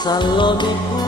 Salobiku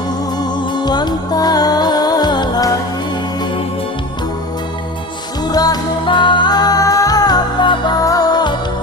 antalai surat nunatabat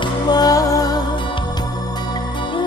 cuma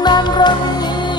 nan ramilia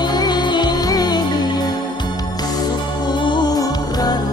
syukuran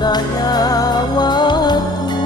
daya waktu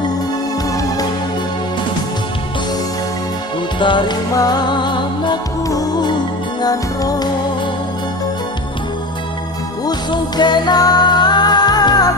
ku tarima naku ngandro usung kena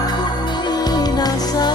ku minasa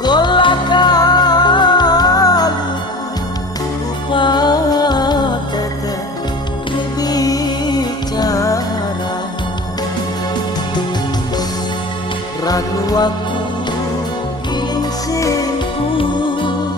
golakal upah teteh bicara ragu aku ingin simpul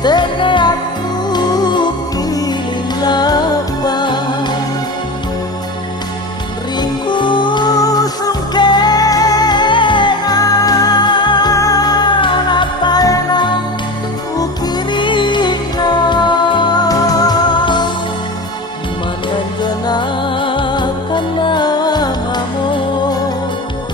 tene aku pilih lapar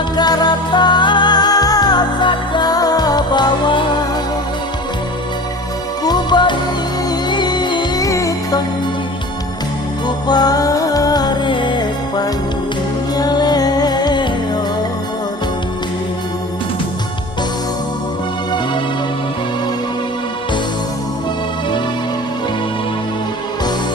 nakarata saja bawa ku bari tonji ku pare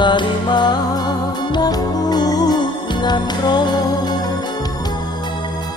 tarima naku ngandro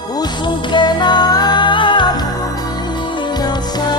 usung kena ku minasa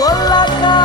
golakal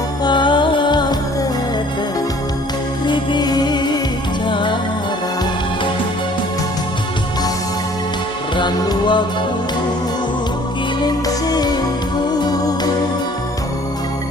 upah teteh bicara randu aku kilin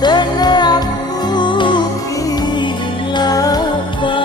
tene aku kilapa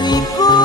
riku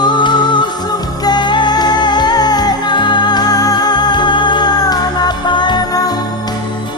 sungkena nataena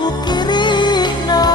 ukirina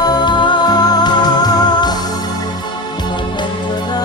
mananjana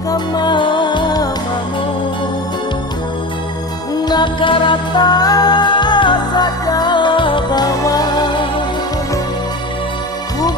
kamamamo nakarata saja bawa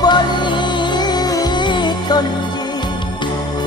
balik tonji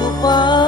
upah